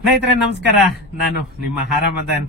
ಸ್ನೇಹಿತರೆ ನಮಸ್ಕಾರ. ನಾನು ನಿಮ್ಮ ಹಾರಾಮದನ್.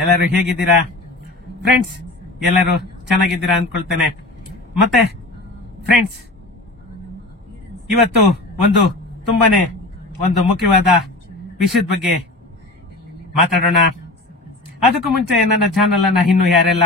ಎಲ್ಲರೂ ಹೇಗಿದ್ದೀರಾ ಫ್ರೆಂಡ್ಸ್? ಎಲ್ಲರೂ ಚೆನ್ನಾಗಿದ್ದೀರಾ ಅಂದ್ಕೊಳ್ತೇನೆ. ಮತ್ತೆ ಫ್ರೆಂಡ್ಸ್, ಇವತ್ತು ತುಂಬಾನೇ ಮುಖ್ಯವಾದ ವಿಷಯದ ಬಗ್ಗೆ ಮಾತಾಡೋಣ. ಅದಕ್ಕೂ ಮುಂಚೆ ನನ್ನ ಚಾನೆಲ್ ಅನ್ನ ಇನ್ನು ಯಾರೆಲ್ಲ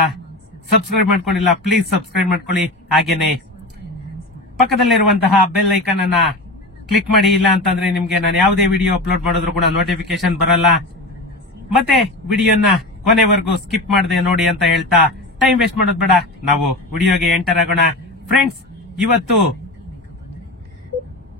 ಸಬ್ಸ್ಕ್ರೈಬ್ ಮಾಡ್ಕೊಂಡಿಲ್ಲ, ಪ್ಲೀಸ್ ಸಬ್ಸ್ಕ್ರೈಬ್ ಮಾಡ್ಕೊಳ್ಳಿ. ಹಾಗೇನೆ ಪಕ್ಕದಲ್ಲಿರುವಂತಹ ಬೆಲ್ ಐಕಾನ್ ಅನ್ನ ಕ್ಲಿಕ್ ಮಾಡಿ. ಇಲ್ಲ ಅಂತಂದ್ರೆ ನಿಮ್ಗೆ ನಾನು ಯಾವುದೇ ವಿಡಿಯೋ ಅಪ್ಲೋಡ್ ಮಾಡಿದ್ರು ಕೂಡ ನೋಟಿಫಿಕೇಶನ್ ಬರಲ್ಲ. ಮತ್ತೆ ವಿಡಿಯೋನ ಕೊನೆವರೆಗೂ ಸ್ಕಿಪ್ ಮಾಡದೆ ನೋಡಿ ಅಂತ ಹೇಳ್ತಾ ಟೈಮ್ ವೇಸ್ಟ್ ಮಾಡೋದು ಬೇಡ, ನಾವು ವಿಡಿಯೋಗೆ ಎಂಟರ್ ಆಗೋಣ. ಫ್ರೆಂಡ್ಸ್, ಇವತ್ತು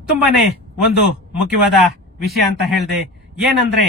ತುಂಬಾನೇ ಮುಖ್ಯವಾದ ವಿಷಯ ಅಂತ ಹೇಳಿದೆ. ಏನಂದ್ರೆ,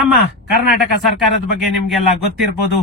ನಮ್ಮ ಕರ್ನಾಟಕ ಸರ್ಕಾರದ ಬಗ್ಗೆ ನಿಮ್ಗೆಲ್ಲ ಗೊತ್ತಿರಬಹುದು.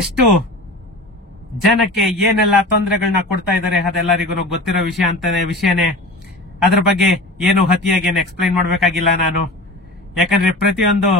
ಎಷ್ಟು ಜನಕ್ಕೆ ಏನೆಲ್ಲ ತೊಂದರೆಗಳನ್ನ ಕೊಡ್ತಾ ಇದ್ದಾರೆ ಅದೆಲ್ಲರಿಗೂ ಗೊತ್ತಿರೋ ವಿಷಯನೇ. ಅದ್ರ ಬಗ್ಗೆ ಏನು ಅತಿಯಾಗಿ ಎಕ್ಸ್ಪ್ಲೈನ್ ಮಾಡಬೇಕಾಗಿಲ್ಲ ನಾನು. ಯಾಕಂದ್ರೆ ಪ್ರತಿಯೊಂದು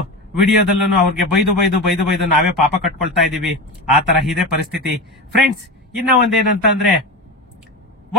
ವಿಡಿಯೋದಲ್ಲೂ ಅವ್ರಿಗೆ ಬೈದು ನಾವೇ ಪಾಪ ಕಟ್ಕೊಳ್ತಾ ಇದೀವಿ. ಆ ತರ ಇದೆ ಪರಿಸ್ಥಿತಿ. ಫ್ರೆಂಡ್ಸ್, ಇನ್ನ ಒಂದೇನಂತಂದ್ರೆ,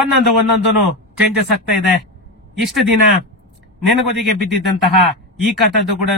ಒಂದೊಂದು ಚೇಂಜಸ್ ಆಗ್ತಾ ಇದೆ. ಇಷ್ಟು ದಿನ ನೆನಗೊದಿಗೆ ಬಿದ್ದಿದ್ದಂತಹ ಈ ಕಥದ್ದು ಕೂಡ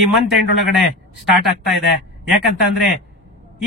ಈ ಮಂತ್ ಎಂಡ್ ಒಳಗಡೆ ಸ್ಟಾರ್ಟ್ ಆಗ್ತಾ ಇದೆ. ಯಾಕಂತಂದ್ರೆ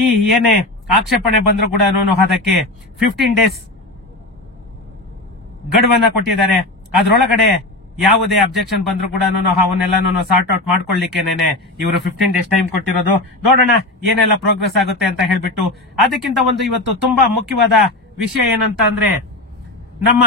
ಈ ಏನೇ ಆಕ್ಷೇಪಣೆ ಬಂದ್ರು ಕೂಡ ಅದಕ್ಕೆ 15 ಡೇಸ್ ಗಡುವನ್ನ ಕೊಟ್ಟಿದ್ದಾರೆ. ಅದರೊಳಗಡೆ ಯಾವುದೇ ಅಬ್ಜೆಕ್ಷನ್ ಬಂದ್ರು ಕೂಡ ಅವನ್ನೆಲ್ಲ ಸಾರ್ಟ್ ಔಟ್ ಮಾಡ್ಕೊಳ್ಳಿಕ್ಕೇನೆ ಇವರು 15 ಡೇಸ್ ಟೈಮ್ ಕೊಟ್ಟಿರೋದು. ನೋಡೋಣ ಏನೆಲ್ಲ ಪ್ರೋಗ್ರೆಸ್ ಆಗುತ್ತೆ ಅಂತ ಹೇಳ್ಬಿಟ್ಟು. ಅದಕ್ಕಿಂತ ಇವತ್ತು ತುಂಬಾ ಮುಖ್ಯವಾದ ವಿಷಯ ಏನಂತ ಅಂದ್ರೆ, ನಮ್ಮ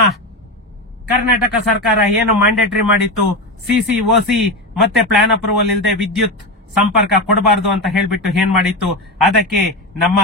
ಕರ್ನಾಟಕ ಸರ್ಕಾರ ಏನು ಮ್ಯಾಂಡೇಟರಿ ಮಾಡಿತ್ತು, ಸಿಸಿ, ಓಸಿ ಮತ್ತೆ ಪ್ಲಾನ್ ಅಪ್ರೂವಲ್ ಇಲ್ಲದೆ ವಿದ್ಯುತ್ ಸಂಪರ್ಕ ಕೊಡಬಾರದು ಅಂತ ಹೇಳ್ಬಿಟ್ಟು ಏನ್ ಮಾಡಿತ್ತು, ಅದಕ್ಕೆ ನಮ್ಮ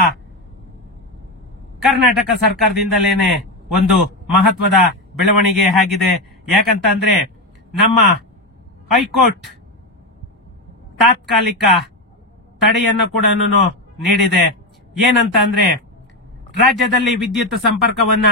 ಕರ್ನಾಟಕ ಸರ್ಕಾರದಿಂದಲೇನೆ ಮಹತ್ವದ ಬೆಳವಣಿಗೆ ಆಗಿದೆ. ಯಾಕಂತ ಅಂದ್ರೆ, ನಮ್ಮ ಹೈಕೋರ್ಟ್ ತಾತ್ಕಾಲಿಕ ತಡೆಯನ್ನು ಕೂಡ ನೀಡಿದೆ. ಏನಂತ ಅಂದ್ರೆ, ರಾಜ್ಯದಲ್ಲಿ ವಿದ್ಯುತ್ ಸಂಪರ್ಕವನ್ನ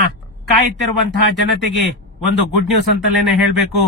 ಕಾಯುತ್ತಿರುವಂತಹ ಜನತೆಗೆ ಗುಡ್ ನ್ಯೂಸ್ ಅಂತಲೇನೆ ಹೇಳ್ಬೇಕು.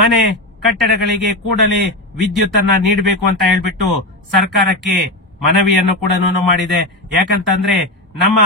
ಮನೆ ಕಟ್ಟಡಗಳಿಗೆ ಕೂಡಲೇ ವಿದ್ಯುತ್ ಅನ್ನ ನೀಡಬೇಕು ಅಂತ ಹೇಳ್ಬಿಟ್ಟು ಸರ್ಕಾರಕ್ಕೆ ಮನವಿಯನ್ನು ಕೂಡ ಮಾಡಿದೆ. ಯಾಕಂತಂದ್ರೆ, ನಮ್ಮ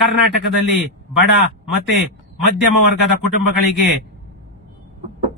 ಕರ್ನಾಟಕದಲ್ಲಿ ಬಡ ಮತ್ತೆ ಮಧ್ಯಮ ವರ್ಗದ ಕುಟುಂಬಗಳಿಗೆ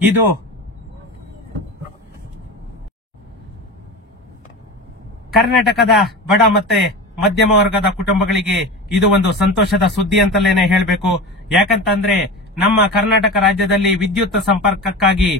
ಇದು ಕರ್ನಾಟಕದ ಬಡ ಮತ್ತೆ ಮಧ್ಯಮ ವರ್ಗದ ಕುಟುಂಬಗಳಿಗೆ ಇದು ಸಂತೋಷದ ಸುದ್ದಿ ಅಂತಲೇನೆ ಹೇಳ್ಬೇಕು. ಯಾಕಂತಂದ್ರೆ, ನಮ್ಮ ಕರ್ನಾಟಕ ರಾಜ್ಯದಲ್ಲಿ ವಿದ್ಯುತ್ ಸಂಪರ್ಕಕ್ಕಾಗಿ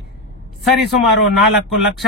ಸರಿಸುಮಾರು 4 ಲಕ್ಷ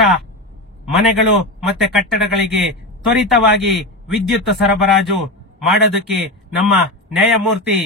ಮನೆಗಳು ಮತ್ತೆ ಕಟ್ಟಡಗಳಿಗೆ ತ್ವರಿತವಾಗಿ ವಿದ್ಯುತ್ ಸರಬರಾಜು ಮಾಡೋದಕ್ಕೆ ನಮ್ಮ ನ್ಯಾಯಮೂರ್ತಿ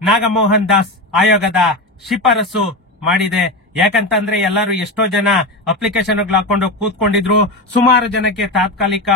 ನಾಗಮೋಹನ್ ದಾಸ್ ಆಯೋಗದ ಶಿಫಾರಸು ಮಾಡಿದೆ. ಯಾಕಂತಂದ್ರೆ, ಎಲ್ಲರೂ ಎಷ್ಟೋ ಜನ ಅಪ್ಲಿಕೇಶನ್ ಹಾಕೊಂಡು ಕೂತ್ಕೊಂಡಿದ್ರು. ಸುಮಾರು ಜನಕ್ಕೆ ತಾತ್ಕಾಲಿಕ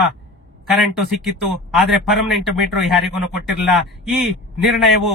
ಕರೆಂಟ್ ಸಿಕ್ಕಿತ್ತು, ಆದ್ರೆ ಪರ್ಮನೆಂಟ್ ಮೀಟರ್ ಯಾರಿಗೂ ಕೊಟ್ಟಿರಲಿಲ್ಲ. ಈ ನಿರ್ಣಯವು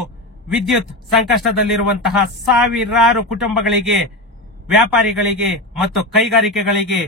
ವಿದ್ಯುತ್ ಸಂಕಷ್ಟದಲ್ಲಿರುವಂತಹ ಸಾವಿರಾರು ಕುಟುಂಬಗಳಿಗೆ, ವ್ಯಾಪಾರಿಗಳಿಗೆ ಮತ್ತು ಕೈಗಾರಿಕೆಗಳಿಗೆ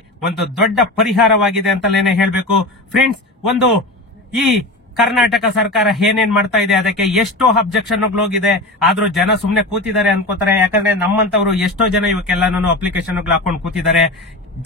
ದೊಡ್ಡ ಪರಿಹಾರವಾಗಿದೆ ಅಂತಲೇನೆ ಹೇಳ್ಬೇಕು. ಫ್ರೆಂಡ್ಸ್, ಈ ಕರ್ನಾಟಕ ಸರ್ಕಾರ ಏನೇನ್ ಮಾಡ್ತಾ ಇದೆ ಅದಕ್ಕೆ ಎಷ್ಟೋ ಅಬ್ಜೆಕ್ಷನ್ ಹೋಗಿದೆ. ಆದ್ರೂ ಜನ ಸುಮ್ನೆ ಕೂತಿದ್ದಾರೆ ಅನ್ಕೋತಾರೆ. ಯಾಕಂದ್ರೆ ನಮ್ಮಂತವರು ಎಷ್ಟೋ ಜನ ಇವಕ್ಕೆಲ್ಲಾನು ಅಪ್ಲಿಕೇಶನ್ ಹಾಕೊಂಡು ಕೂತಿದ್ದಾರೆ.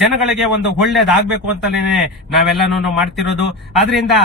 ಜನಗಳಿಗೆ ಒಳ್ಳೇದಾಗ್ಬೇಕು ಅಂತಲೇನೆ ನಾವೆಲ್ಲಾನು ಮಾಡ್ತಿರೋದು. ಅದರಿಂದ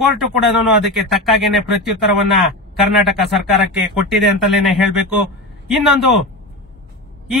ಕೋರ್ಟ್ ಕೂಡ ಅದಕ್ಕೆ ತಕ್ಕಾಗೇನೆ ಪ್ರತ್ಯುತ್ತರವನ್ನ ಕರ್ನಾಟಕ ಸರ್ಕಾರಕ್ಕೆ ಕೊಟ್ಟಿದೆ ಅಂತಲೇನೆ ಹೇಳ್ಬೇಕು. ಇನ್ನೊಂದು,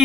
ಈ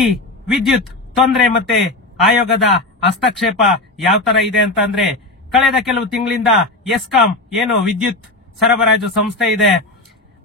ವಿದ್ಯುತ್ ತೊಂದರೆ ಮತ್ತೆ ಆಯೋಗದ ಹಸ್ತಕ್ಷೇಪ ಯಾವ ತರ ಇದೆ ಅಂತ ಅಂದ್ರೆ, ಕಳೆದ ಕೆಲವು ತಿಂಗಳಿಂದ ಎಸ್ಕಾಂ ಏನು ವಿದ್ಯುತ್ ಸರಬರಾಜು ಸಂಸ್ಥೆ ಇದೆ,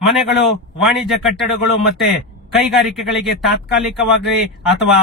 ಮನೆಗಳು, ವಾಣಿಜ್ಯ ಕಟ್ಟಡಗಳು ಮತ್ತೆ ಕೈಗಾರಿಕೆಗಳಿಗೆ ತಾತ್ಕಾಲಿಕವಾಗಿ ಅಥವಾ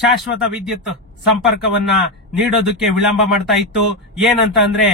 ಶಾಶ್ವತ ವಿದ್ಯುತ್ ಸಂಪರ್ಕವನ್ನ ನೀಡೋದಕ್ಕೆ ವಿಳಂಬ ಮಾಡ್ತಾ ಇತ್ತು. ಏನಂತ ಅಂದ್ರೆ,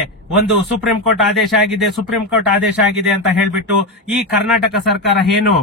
ಸುಪ್ರೀಂ ಕೋರ್ಟ್ ಆದೇಶ ಆಗಿದೆ ಅಂತ ಹೇಳ್ಬಿಟ್ಟು ಈ ಕರ್ನಾಟಕ ಸರ್ಕಾರ ಏನು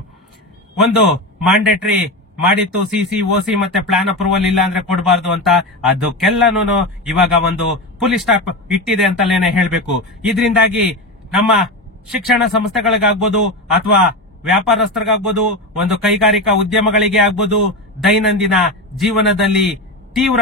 ಮ್ಯಾಂಡೇಟರಿ ಮಾಡಿತ್ತು, ಸಿಸಿ, ಓಸಿ ಮತ್ತೆ ಪ್ಲಾನ್ ಅಪ್ರೂವಲ್ ಇಲ್ಲ ಅಂದ್ರೆ ಕೊಡಬಾರ್ದು ಅಂತ, ಅದಕ್ಕೆಲ್ಲಾನು ಇವಾಗ ಫುಲ್ ಸ್ಟಾಪ್ ಇಟ್ಟಿದೆ ಅಂತಲೇನೆ ಹೇಳ್ಬೇಕು. ಇದರಿಂದಾಗಿ ನಮ್ಮ ಶಿಕ್ಷಣ ಸಂಸ್ಥೆಗಳಿಗಾಗ್ಬೋದು ಅಥವಾ ವ್ಯಾಪಾರಸ್ಥರಿಗಾಗ್ಬೋದು, ಕೈಗಾರಿಕಾ ಉದ್ಯಮಗಳಿಗೆ ಆಗ್ಬೋದು, ದೈನಂದಿನ ಜೀವನದಲ್ಲಿ ತೀವ್ರ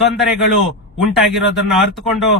ತೊಂದರೆಗಳು ಉಂಟಾಗಿರೋದನ್ನ ಅರ್ಥಕೊಂಡು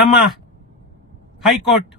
ನಮ್ಮ ಹೈಕೋರ್ಟ್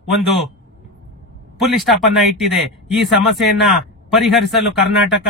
ಫುಲ್ ಸ್ಟಾಪ್ ಅನ್ನ ಇಟ್ಟಿದೆ. ಈ ಸಮಸ್ಯೆಯನ್ನ ಪರಿಹರಿಸಲು ಕರ್ನಾಟಕ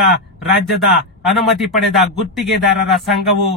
ರಾಜ್ಯದ ಅನುಮತಿ ಪಡೆದ ಗುತ್ತಿಗೆದಾರರ ಸಂಘವು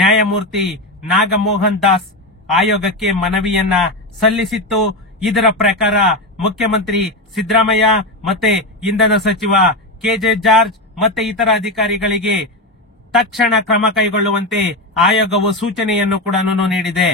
ನ್ಯಾಯಮೂರ್ತಿ ನಾಗಮೋಹನ್ ದಾಸ್ ಆಯೋಗಕ್ಕೆ ಮನವಿಯನ್ನ ಸಲ್ಲಿಸಿತ್ತು. ಇದರ ಪ್ರಕಾರ ಮುಖ್ಯಮಂತ್ರಿ ಸಿದ್ದರಾಮಯ್ಯ ಮತ್ತೆ ಇಂಧನ ಸಚಿವ ಕೆಜೆ ಜಾರ್ಜ್ ಮತ್ತೆ ಇತರ ಅಧಿಕಾರಿಗಳಿಗೆ ತಕ್ಷಣ ಕ್ರಮ ಕೈಗೊಳ್ಳುವಂತೆ ಆಯೋಗವು ಸೂಚನೆಯನ್ನು ಕೂಡ ನೀಡಿದೆ.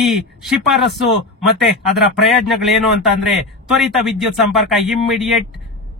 ಈ ಶಿಫಾರಸು ಮತ್ತೆ ಅದರ ಪ್ರಯೋಜನಗಳೇನು ಅಂತ ಅಂದ್ರೆ ತ್ವರಿತ ವಿದ್ಯುತ್ ಸಂಪರ್ಕ, ಇಮ್ಮಿಡಿಯೇಟ್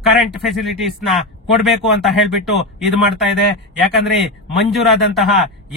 ಕರೆಂಟ್ ಫೆಸಿಲಿಟೀಸ್ ನ ಕೊಡಬೇಕು ಅಂತ ಹೇಳ್ಬಿಟ್ಟು ಇದು ಮಾಡ್ತಾ ಇದೆ. ಯಾಕಂದ್ರೆ ಮಂಜೂರಾದಂತಹ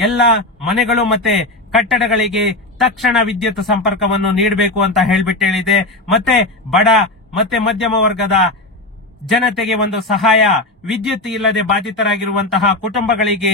ಎಲ್ಲ ಮನೆಗಳು ಮತ್ತೆ ಕಟ್ಟಡಗಳಿಗೆ ತಕ್ಷಣ ವಿದ್ಯುತ್ ಸಂಪರ್ಕವನ್ನು ನೀಡಬೇಕು ಅಂತ ಹೇಳ್ಬಿಟ್ಟು ಹೇಳಿದೆ. ಮತ್ತೆ ಬಡ ಮತ್ತೆ ಮಧ್ಯಮ ವರ್ಗದ ಜನತೆಗೆ ಒಂದು ಸಹಾಯ, ವಿದ್ಯುತ್ ಇಲ್ಲದೆ ಬಾಧಿತರಾಗಿರುವಂತಹ ಕುಟುಂಬಗಳಿಗೆ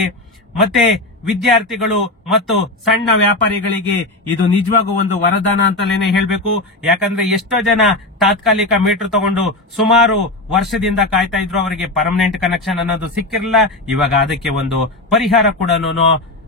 ಮತ್ತೆ ವಿದ್ಯಾರ್ಥಿಗಳು ಮತ್ತು ಸಣ್ಣ ವ್ಯಾಪಾರಿಗಳಿಗೆ ಇದು ನಿಜವಾಗೂ ಒಂದು ವರದಾನ ಅಂತಲೇನೆ ಹೇಳ್ಬೇಕು. ಯಾಕಂದ್ರೆ ಎಷ್ಟೋ ಜನ ತಾತ್ಕಾಲಿಕ ಮೀಟರ್ ತಗೊಂಡು ಸುಮಾರು ವರ್ಷದಿಂದ ಕಾಯ್ತಾ ಇದ್ರು, ಅವರಿಗೆ ಪರ್ಮನೆಂಟ್ ಕನೆಕ್ಷನ್ ಅನ್ನೋದು ಸಿಕ್ಕಿರಲಿಲ್ಲ. ಇವಾಗ ಅದಕ್ಕೆ ಒಂದು ಪರಿಹಾರ ಕೂಡ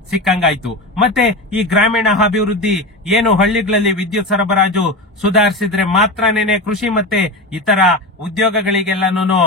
ಸಿಕ್ಕಂಗಾಯ್ತು. ಮತ್ತೆ ಈ ಗ್ರಾಮೀಣ ಅಭಿವೃದ್ಧಿ ಏನು ಹಳ್ಳಿಗಳಲ್ಲಿ ವಿದ್ಯುತ್ ಸರಬರಾಜು ಸುಧಾರಿಸಿದ್ರೆ ಮಾತ್ರನೇ ಕೃಷಿ ಮತ್ತೆ ಇತರ ಉದ್ಯೋಗಗಳಿಗೆಲ್ಲಾನು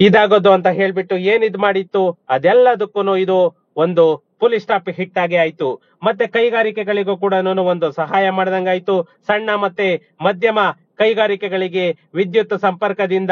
ಇದಾಗೋದು ಅಂತ ಹೇಳ್ಬಿಟ್ಟು ಏನ್ ಇದ್ ಮಾಡಿತ್ತು ಅದೆಲ್ಲದಕ್ಕೂ ಇದು ಒಂದು ಫುಲ್ ಸ್ಟಾಪ್ ಹಿಟ್ ಆಗಿ ಆಯ್ತು. ಮತ್ತೆ ಕೈಗಾರಿಕೆಗಳಿಗೂ ಕೂಡ ಒಂದು ಸಹಾಯ ಮಾಡಿದಂಗಾಯ್ತು. ಸಣ್ಣ ಮತ್ತೆ ಮಧ್ಯಮ ಕೈಗಾರಿಕೆಗಳಿಗೆ ವಿದ್ಯುತ್ ಸಂಪರ್ಕದಿಂದ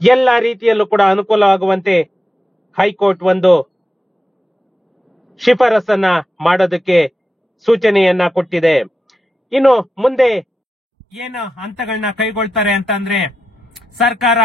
ಎಲ್ಲ ರೀತಿಯಲ್ಲೂ ಕೂಡ ಅನುಕೂಲವಾಗುವಂತೆ ಹೈಕೋರ್ಟ್ ಒಂದು ಶಿಫಾರಸನ್ನ ಮಾಡೋದಕ್ಕೆ ಸೂಚನೆಯನ್ನ ಕೊಟ್ಟಿದೆ. ಇನ್ನು ಮುಂದೆ ಏನು ಹಂತಗಳನ್ನ ಕೈಗೊಳ್ತಾರೆ ಅಂತಂದ್ರೆ ಸರ್ಕಾರ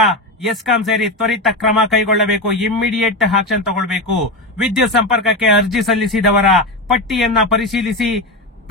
ಎಸ್ಕಾಂ ಸೇರಿ ತ್ವರಿತ ಕ್ರಮ ಕೈಗೊಳ್ಳಬೇಕು, ಇಮ್ಮಿಡಿಯೇಟ್ ಆಕ್ಷನ್ ತಗೊಳ್ಬೇಕು. ವಿದ್ಯುತ್ ಸಂಪರ್ಕಕ್ಕೆ ಅರ್ಜಿ ಸಲ್ಲಿಸಿದವರ ಪಟ್ಟಿಯನ್ನ ಪರಿಶೀಲಿಸಿ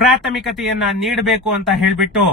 ಪ್ರಾಥಮಿಕತೆಯನ್ನ ನೀಡಬೇಕು ಅಂತ ಹೇಳ್ಬಿಟ್ಟು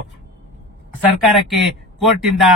ಸರ್ಕಾರಕ್ಕೆ ಕೋರ್ಟ್ ಇಂದ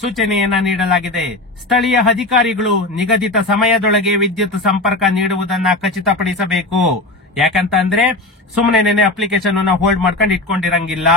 ಸೂಚನೆಯನ್ನ ನೀಡಲಾಗಿದೆ. ಸ್ಥಳೀಯ ಅಧಿಕಾರಿಗಳು ನಿಗದಿತ ಸಮಯದೊಳಗೆ ವಿದ್ಯುತ್ ಸಂಪರ್ಕ ನೀಡುವುದನ್ನ ಖಚಿತಪಡಿಸಬೇಕು. ಯಾಕಂತ ಅಂದ್ರೆ ಸುಮ್ಮನೆ ಅಪ್ಲಿಕೇಶನ್ ಹೋಲ್ಡ್ ಮಾಡ್ಕೊಂಡು ಇಟ್ಕೊಂಡಿರಂಗಿಲ್ಲ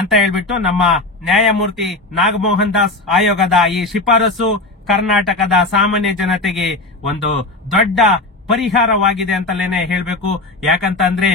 ಅಂತ ಹೇಳ್ಬಿಟ್ಟು ನಮ್ಮ ನ್ಯಾಯಮೂರ್ತಿ ನಾಗಮೋಹನ್ ದಾಸ್ ಆಯೋಗದ ಈ ಶಿಫಾರಸು ಕರ್ನಾಟಕದ ಸಾಮಾನ್ಯ ಜನತೆಗೆ ಒಂದು ದೊಡ್ಡ ಪರಿಹಾರವಾಗಿದೆ ಅಂತಲೇನೆ ಹೇಳ್ಬೇಕು. ಯಾಕಂತ ಅಂದ್ರೆ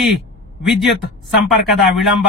ಈ ವಿದ್ಯುತ್ ಸಂಪರ್ಕದ ವಿಳಂಬ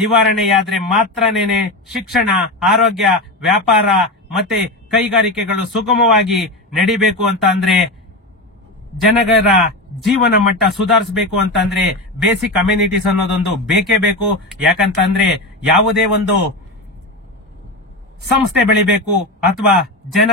ನಿವಾರಣೆಯಾದ್ರೆ ಮಾತ್ರನೇ ಶಿಕ್ಷಣ, ಆರೋಗ್ಯ, ವ್ಯಾಪಾರ ಮತ್ತೆ ಕೈಗಾರಿಕೆಗಳು ಸುಗಮವಾಗಿ ನಡಿಬೇಕು ಅಂತ ಅಂದ್ರೆ ಜನರ ಜೀವನ ಮಟ್ಟ ಸುಧಾರಿಸಬೇಕು ಅಂತಂದ್ರೆ ಬೇಸಿಕ್ ಅಮ್ಯುನಿಟೀಸ್ ಅನ್ನೋದೊಂದು ಬೇಕೇ ಬೇಕು. ಯಾಕಂತ ಅಂದ್ರೆ ಯಾವುದೇ ಒಂದು ಸಂಸ್ಥೆ ಬೆಳಿಬೇಕು ಅಥವಾ ಜನ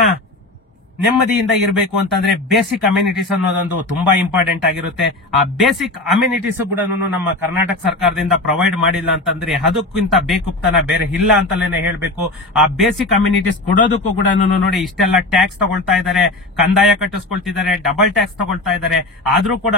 ನೆಮ್ಮದಿಯಿಂದ ಇರಬೇಕು ಅಂತಂದ್ರೆ ಬೇಸಿಕ್ ಅಮ್ಯುನಿಟೀಸ್ ಅನ್ನೋದೊಂದು ತುಂಬಾ ಇಂಪಾರ್ಟೆಂಟ್ ಆಗಿರುತ್ತೆ. ಆ ಬೇಸಿಕ್ ಅಮ್ಯುನಿಟೀಸ್ ಕೂಡ ನಮ್ಮ ಕರ್ನಾಟಕ ಸರ್ಕಾರದಿಂದ ಪ್ರೊವೈಡ್ ಮಾಡಿಲ್ಲ ಅಂತಂದ್ರೆ ಅದಕ್ಕಿಂತ ಬೇಕುಪ್ತನ ಬೇರೆ ಇಲ್ಲ ಅಂತಲೇನೆ ಹೇಳ್ಬೇಕು. ಆ ಬೇಸಿಕ್ ಅಮ್ಯುನಿಟೀಸ್ ಕೊಡೋದಕ್ಕೂ ಕೂಡ ನೋಡಿ ಇಷ್ಟೆಲ್ಲ ಟ್ಯಾಕ್ಸ್ ತಗೊಳ್ತಾ ಇದ್ದಾರೆ, ಕಂದಾಯ ಕಟ್ಟಿಸ್ಕೊಳ್ತಿದ್ದಾರೆ, ಡಬಲ್ ಟ್ಯಾಕ್ಸ್ ತಗೊಳ್ತಾ ಇದ್ದಾರೆ. ಆದ್ರೂ ಕೂಡ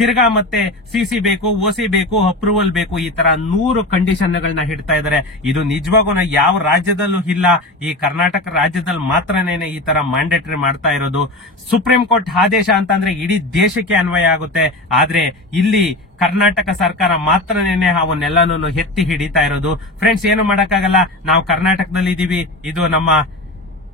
ತಿರ್ಗಾ ಮತ್ತೆ ಸಿಸಿ ಬೇಕು, ಓಸಿ ಬೇಕು, ಅಪ್ರೂವಲ್ ಬೇಕು, ಈ ತರ 100 ಕಂಡೀಷನ್ಗಳನ್ನ ಹಿಡ್ತಾ ಇದ್ದಾರೆ. ಇದು ನಿಜವಾಗೂ ಯಾವ ರಾಜ್ಯದಲ್ಲೂ ಇಲ್ಲ, ಈ ಕರ್ನಾಟಕ ರಾಜ್ಯದಲ್ಲಿ ಮಾತ್ರನೇ ಈ ತರ ಮ್ಯಾಂಡೇಟರಿ ಮಾಡ್ತಾ ಇರೋದು. ಸುಪ್ರೀಂ ಕೋರ್ಟ್ ಆದೇಶ ಅಂತಂದ್ರೆ ಇಡೀ ದೇಶಕ್ಕೆ ಅನ್ವಯ ಆಗುತ್ತೆ. ಆದ್ರೆ ಇಲ್ಲಿ ಕರ್ನಾಟಕ ಸರ್ಕಾರ ಮಾತ್ರನೇ ಅವನ್ನೆಲ್ಲಾನು ಎತ್ತಿ ಹಿಡಿತಾ ಇರೋದು. ಫ್ರೆಂಡ್ಸ್, ಏನು ಮಾಡಕ್ಕಾಗಲ್ಲ, ನಾವು ಕರ್ನಾಟಕದಲ್ಲಿ ಇದೀವಿ. ಇದು ನಮ್ಮ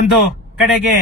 ಒಂದು ಕಡೆಗೆ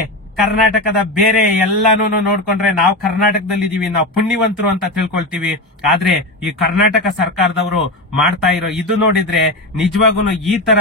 ಕರ್ನಾಟಕದ ಬೇರೆ ಎಲ್ಲಾನು ನೋಡ್ಕೊಂಡ್ರೆ ನಾವು ಕರ್ನಾಟಕದಲ್ಲಿ ಇದೀವಿ, ನಾವು ಪುಣ್ಯವಂತರು ಅಂತ ತಿಳ್ಕೊಳ್ತೀವಿ. ಆದ್ರೆ ಈ ಕರ್ನಾಟಕ ಸರ್ಕಾರದವರು ಮಾಡ್ತಾ ಇರೋ ಇದು ನೋಡಿದ್ರೆ ನಿಜವಾಗೂ ಈ ತರ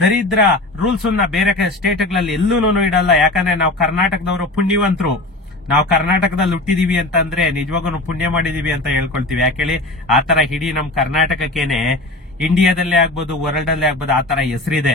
ದರಿದ್ರ ರೂಲ್ಸ್ ಅನ್ನ ಬೇರೆ ಸ್ಟೇಟ್ಗಳಲ್ಲಿ ಎಲ್ಲೂ ಇಡಲ್ಲ. ಯಾಕಂದ್ರೆ ನಾವು ಕರ್ನಾಟಕದವರು ಪುಣ್ಯವಂತರು, ನಾವು ಕರ್ನಾಟಕದಲ್ಲಿ ಹುಟ್ಟಿದೀವಿ ಅಂತಂದ್ರೆ ನಿಜವಾಗೂ ಪುಣ್ಯ ಮಾಡಿದೀವಿ ಅಂತ ಹೇಳ್ಕೊಳ್ತೀವಿ. ಯಾಕೇಳಿ ಆ ತರ ಇಡೀ ನಮ್ ಕರ್ನಾಟಕಕ್ಕೇನೆ ಇಂಡಿಯಾದಲ್ಲೇ ಆಗ್ಬೋದು, ವರ್ಲ್ಡ್ ಅಲ್ಲೇ ಆಗ್ಬೋದು, ಆ ತರ ಹೆಸರಿದೆ.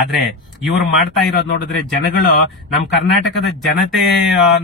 ಆದ್ರೆ ಇವ್ರು ಮಾಡ್ತಾ ಇರೋದು ನೋಡಿದ್ರೆ ಜನಗಳು ನಮ್ ಕರ್ನಾಟಕದ ಜನತೆ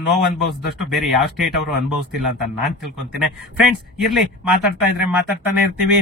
ನೋವು ಅನುಭವಿಸಿದಷ್ಟು ಬೇರೆ ಯಾವ ಸ್ಟೇಟ್ ಅವರು ಅನುಭವಿಸ್ತಿಲ್ಲ ಅಂತ ನಾನ್ ತಿಳ್ಕೊಂತೀನಿ. ಫ್ರೆಂಡ್ಸ್, ಇರ್ಲಿ, ಮಾತಾಡ್ತಾ ಇದ್ರೆ ಮಾತಾಡ್ತಾನೆ ಇರ್ತೀವಿ.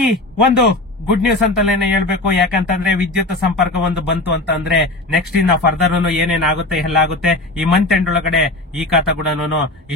ಈ ಒಂದು ಗುಡ್ ನ್ಯೂಸ್ ಅಂತಲೇನೆ ಹೇಳ್ಬೇಕು. ಯಾಕಂತಂದ್ರೆ ವಿದ್ಯುತ್ ಸಂಪರ್ಕ ಒಂದು ಬಂತು ಅಂತಂದ್ರೆ ನೆಕ್ಸ್ಟ್ ಇನ್ನ ಫರ್ದರ್ ಏನೇನಾಗುತ್ತೆ ಎಲ್ಲ ಆಗುತ್ತೆ. ಈ ಮಂತ್ ಎಂಡ್ ಒಳಗಡೆ ಈ ಖಾತಾ ಕೂಡ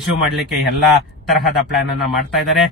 ಇಶ್ಯೂ ಮಾಡ್ಲಿಕ್ಕೆ ಎಲ್ಲಾ ತರಹದ ಪ್ಲಾನ್ ಅನ್ನ ಮಾಡ್ತಾ ಇದ್ದಾರೆ.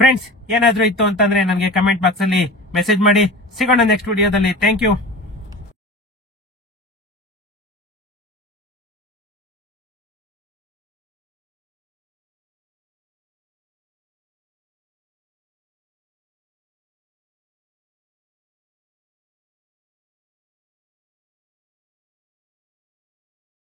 ಫ್ರೆಂಡ್ಸ್, ಏನಾದ್ರೂ ಇತ್ತು ಅಂತಂದ್ರೆ ನನಗೆ ಕಮೆಂಟ್ ಬಾಕ್ಸ್ ಅಲ್ಲಿ ಮೆಸೇಜ್ ಮಾಡಿ. ಸಿಗೋಣ ನೆಕ್ಸ್ಟ್ ವಿಡಿಯೋದಲ್ಲಿ. Thank you.